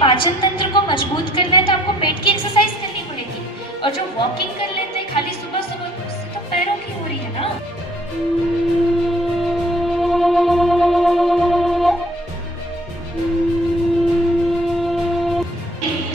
पाचन तंत्र को मजबूत करना है तो आपको पेट की एक्सरसाइज करनी पड़ेगी। और जो वॉकिंग कर लेते हैं खाली सुबह सुबह, उससे तो पैरों की हो रही है ना।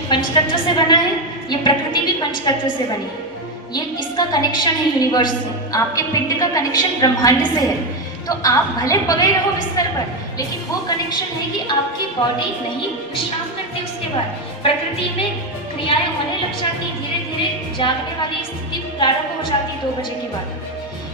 पंचतत्व से बना है, ये प्रकृति भी पंचतत्व से बनी है। ये इसका कनेक्शन है यूनिवर्स से, आपके पिंड का कनेक्शन ब्रह्मांड से है। तो आप भले पड़े रहो बिस्तर पर, लेकिन वो कनेक्शन है कि आपकी बॉडी नहीं विश्राम करती। उसके बाद प्रकृति में क्रियाएं होने लग जाती, धीरे धीरे जागने वाली स्थिति प्रारंभ हो जाती 2 बजे के बाद।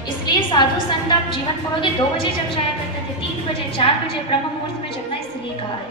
इसलिए साधु संत आप जीवन पाओगे 2 बजे जग जाया करते थे, 3 बजे 4 बजे ब्रह्म मुहूर्त में जगना इसलिए कहा है।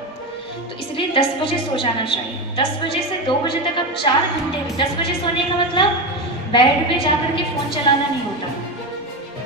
तो इसलिए 10 बजे सो जाना चाहिए। 10 बजे से 2 बजे तक आप 4 घंटे, 10 बजे सोने का मतलब बेड पे जाकर के फोन चलाना नहीं होता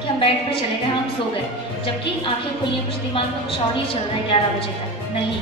कि हम बेड पे चले गए, हम सो गए, जबकि आंखें खुली हैं, कुछ दिमाग में कुछ और ही चल रहा है 11 बजे तक। नहीं,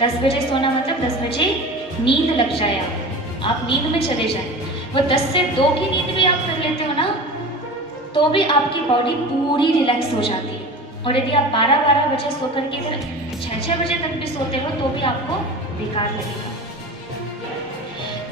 10 बजे सोना मतलब 10 बजे नींद लग जाए, आप नींद में चले जाए। वो 10 से 2 की नींद भी आप कर लेते हो ना, तो भी आपकी बॉडी पूरी रिलैक्स हो जाती है। और यदि आप 12-12 बजे सो करके इधर 6-6 बजे तक भी सोते हो तो भी आपको बेकार लगेगा।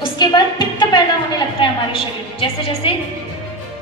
उसके बाद पित्त पैदा होने लगता है हमारे शरीर में, जैसे जैसे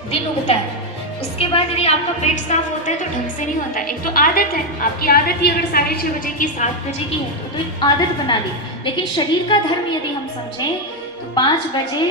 दिन उगता है। उसके बाद यदि आपका पेट साफ होता है तो ढंग से नहीं होता। एक तो आदत है, आपकी आदत ही अगर 6:30 बजे की 7 बजे की है तो एक आदत बना ली। लेकिन शरीर का धर्म यदि हम समझें तो 5 बजे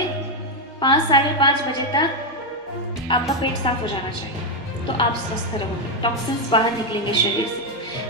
5 साढ़े 5 बजे तक आपका पेट साफ हो जाना चाहिए, तो आप स्वस्थ रहोगे, टॉक्सिन्स बाहर निकलेंगे शरीर से।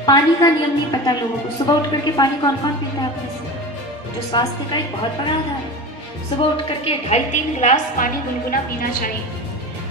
पानी का नियम नहीं पता लोगों को। सुबह उठ करके पानी कौन कौन पीता है आप में से? जो स्वास्थ्य का एक बहुत बड़ा आधार है। सुबह उठ करके 2.5-3 गिलास पानी गुनगुना पीना चाहिए।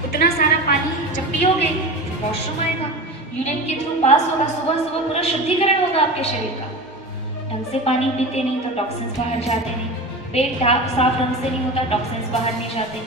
उतना सारा पानी जब पियोगे वॉशरूम आएगा, यूरिन के थ्रू पास होगा, सुबह सुबह पूरा शुद्धिकरण होगा आपके शरीर का। ढंग से पानी पीते नहीं तो टॉक्सिन्स बाहर जाते नहीं, पेट साफ ढंग से नहीं होता, टॉक्सिन्स बाहर नहीं जाते।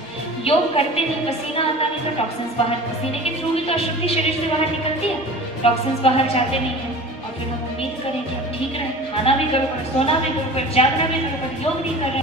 योग करते नहीं, पसीना आता नहीं तो टॉक्सिन्स बाहर, पसीने के थ्रू भी तो अशुद्धि शरीर से बाहर निकलती है, टॉक्सिन्स बाहर जाते नहीं हैं। और फिर हम उम्मीद करें कि हम ठीक रहें, खाना भी गड़बड़, सोना भी गड़बड़, जागना भी गड़बड़, योग नहीं कर रहे।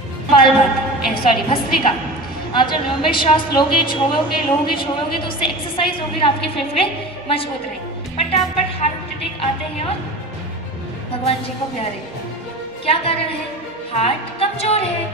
भस्त्रिका, आप जब लंबे श्वास लोगे छोड़ोगे तो उससे एक्सरसाइज होगी, आपके फेफड़े मजबूत रहेंगे। फटाफट हार्ट अटैक आते हैं और भगवान जी को प्यारे। क्या कारण है? हार्ट कमजोर है।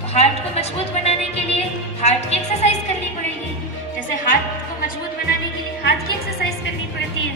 तो हार्ट को मजबूत बनाने के लिए हार्ट की एक्सरसाइज करनी पड़ेगी। जैसे हार्ट को मजबूत बनाने के लिए हाथ की एक्सरसाइज करनी पड़ती है।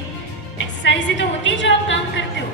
एक्सरसाइज ही तो होती है जो आप काम करते हो।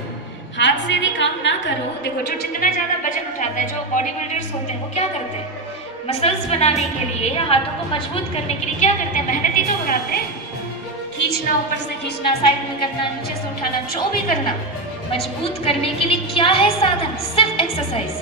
हाथ से यदि काम ना करो, देखो जो जितना ज्यादा वजन उठाता है, जो बॉडी बिल्डर्स होते हैं वो क्या करते हैं? मसल्स बनाने के लिए या हाथों को मजबूत करने के लिए क्या करते हैं? मेहनत ही तो उड़ाते हैं। खींचना, ऊपर से खींचना, साइड में करना, नीचे से उठाना, जो भी करना, मजबूत करने के लिए क्या है साधन? सिर्फ एक्सरसाइज।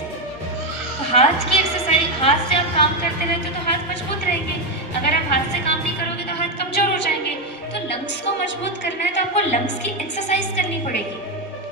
तो हाथ की एक्सरसाइज, हाथ से आप काम करते रहते हो तो हाथ मजबूत रहेंगे। अगर आप हाथ से काम नहीं करोगे तो हाथ कमजोर हो जाएंगे। तो लंग्स को मजबूत करना है तो आपको लंग्स की एक्सरसाइज करनी पड़ेगी।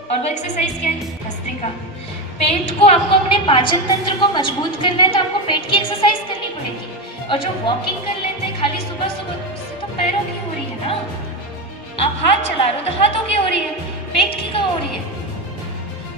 और वो एक्सरसाइज क्या है? भस्त्रिका। पेट को, आपको अपने पाचन तंत्र को मजबूत करना है तो आपको पेट की एक्सरसाइज करनी पड़ेगी। और जो वॉकिंग कर लेते हैं खाली सुबह सुबह, उससे तो पैरों की हो रही है ना। आप हाथ चला रहे हो तो हाथों की हो रही है, पेट की कहाँ हो रही है?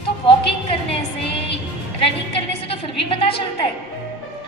तो वॉकिंग करने से, रनिंग करने से तो फिर भी पता चलता है,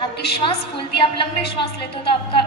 आपकी श्वास फूलती है, आप लंबे श्वास लेते हो तो आपका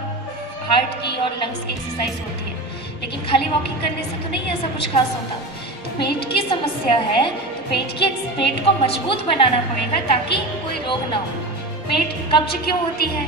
हार्ट की और लंग्स की एक्सरसाइज होती है। लेकिन खाली वॉकिंग करने से तो नहीं ऐसा कुछ खास होता। तो पेट की समस्या है तो पेट को मजबूत बनाना पड़ेगा ताकि कोई रोग ना हो। पेट कब्ज क्यों होती है?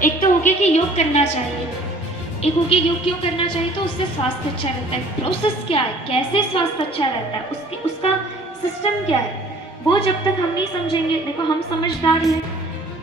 एक तो हो गया कि योग करना चाहिए, एक हो गया योग क्यों करना चाहिए, तो उससे स्वास्थ्य अच्छा रहता है। प्रोसेस क्या है, कैसे स्वास्थ्य अच्छा रहता है, उसका सिस्टम क्या है, वो जब तक हम नहीं समझेंगे। देखो हम समझदार हैं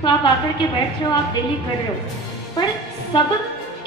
तो आप आकर के बैठ रहे हो, आप डेली कर रहे हो, पर सब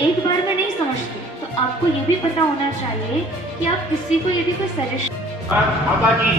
एक बार में नहीं समझते। तो आपको ये भी पता होना चाहिए कि आप किसी को यदि कोई सजेशन, माता की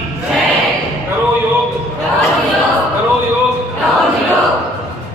करो योग, करो योग,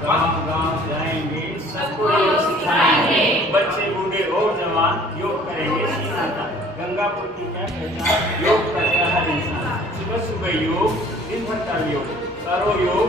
गाँव जाएंगे, सबको योग सिखाएंगे, बच्चे बूढ़े और जवान योग करेंगे। गंगापुर की क्या पहचान? योग करता हर इंसान। सुबह सुबह योग, दिन भर का योग, करो योग,